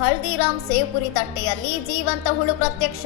Haldiram save Puri ತಟ್ಟೆಯಲ್ಲಿ ಜೀವಂತ ಹುಳು ಪ್ರತ್ಯಕ್ಷ.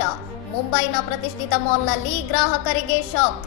ಮುಂಬೈನ ಪ್ರತಿಷ್ಠಿತ ಮಾಲ್ನಲ್ಲಿ ಗ್ರಾಹಕರಿಗೆ ಶಾಕ್.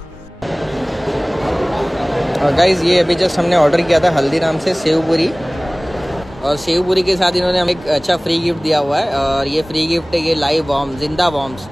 गाइस ये अभी जस्ट हमने ऑर्डर किया था हल्दीराम से सेव पूरी, और सेव पूरी के साथ इन्होंने हमें एक अच्छा फ्री गिफ्ट दिया हुआ है, और ये फ्री गिफ्ट है ये लाइव वॉर्म, जिंदा वॉर्म्स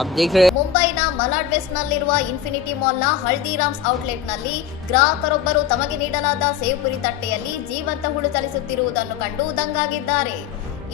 आप देख रहे हैं। ಮುಂಬೈನ ಮಲಾಡ್ ವೆಸ್ಟ್ ನಲ್ಲಿರುವ ಇನ್ಫಿನಿಟಿ ಮಾಲ್ನ ಹಲ್ದಿರಾಮ್ಸ್ ಔಟ್ಲೆಟ್ನಲ್ಲಿ ಗ್ರಾಹಕರೊಬ್ಬರು ತಮಗೆ ನೀಡಲಾದ ಸೇವ್ ಪುರಿ ತಟ್ಟೆಯಲ್ಲಿ ಜೀವಂತ ಹುಳು ಚಲಿಸುತ್ತಿರುವುದನ್ನು ಕಂಡು ದಂಗಾಗಿದ್ದಾರೆ.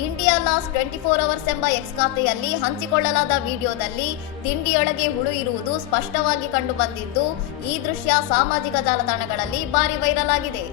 ಇಂಡಿಯಾ ಲಾಸ್ಟ್ 24 ಅವರ್ಸ್ ಎಂಬ ಎಕ್ಸ್ ಖಾತೆಯಲ್ಲಿ ಹಂಚಿಕೊಳ್ಳಲಾದ ವಿಡಿಯೋದಲ್ಲಿ ತಿಂಡಿಯೊಳಗೆ ಹುಳು ಇರುವುದು ಸ್ಪಷ್ಟವಾಗಿ ಕಂಡು ಬಂದಿದ್ದು, ಈ ದೃಶ್ಯ ಸಾಮಾಜಿಕ ಜಾಲತಾಣಗಳಲ್ಲಿ ಭಾರಿ ವೈರಲ್ ಆಗಿದೆ.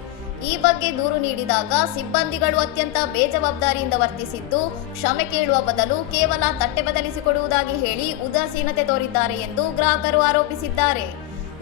ಈ ಬಗ್ಗೆ ದೂರು ನೀಡಿದಾಗ ಸಿಬ್ಬಂದಿಗಳು ಅತ್ಯಂತ ಬೇಜವಾಬ್ದಾರಿಯಿಂದ ವರ್ತಿಸಿದ್ದು, ಕ್ಷಮೆ ಕೇಳುವ ಬದಲು ಕೇವಲ ತಟ್ಟೆ ಬದಲಿಸಿಕೊಡುವುದಾಗಿ ಹೇಳಿ ಉದಾಸೀನತೆ ತೋರಿದ್ದಾರೆ ಎಂದು ಗ್ರಾಹಕರು ಆರೋಪಿಸಿದ್ದಾರೆ.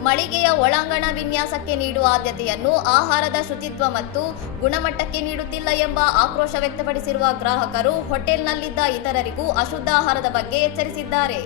ಮಳಿಗೆಯ ಒಳಾಂಗಣ ವಿನ್ಯಾಸಕ್ಕೆ ನೀಡುವ ಆದ್ಯತೆಯನ್ನು ಆಹಾರದ ಶುಚಿತ್ವ ಮತ್ತು ಗುಣಮಟ್ಟಕ್ಕೆ ನೀಡುತ್ತಿಲ್ಲ ಎಂಬ ಆಕ್ರೋಶ ವ್ಯಕ್ತಪಡಿಸಿರುವ ಗ್ರಾಹಕರು ಹೋಟೆಲ್ನಲ್ಲಿದ್ದ ಇತರರಿಗೂ ಅಶುದ್ಧ ಆಹಾರದ ಬಗ್ಗೆ ಎಚ್ಚರಿಸಿದ್ದಾರೆ.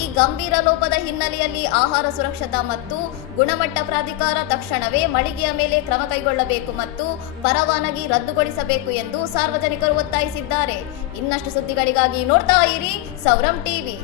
ಈ ಗಂಭೀರ ಲೋಪದ ಹಿನ್ನೆಲೆಯಲ್ಲಿ ಆಹಾರ ಸುರಕ್ಷತಾ ಮತ್ತು ಗುಣಮಟ್ಟ ಪ್ರಾಧಿಕಾರ ತಕ್ಷಣವೇ ಮಳಿಗೆಯ ಮೇಲೆ ಕ್ರಮ ಕೈಗೊಳ್ಳಬೇಕು ಮತ್ತು ಪರವಾನಗಿ ರದ್ದುಗೊಳಿಸಬೇಕು ಎಂದು ಸಾರ್ವಜನಿಕರು ಒತ್ತಾಯಿಸಿದ್ದಾರೆ. ಇನ್ನಷ್ಟು ಸುದ್ದಿಗಳಿಗಾಗಿ ನೋಡ್ತಾ ಇರಿ ಸೌರಂ ಟಿವಿ.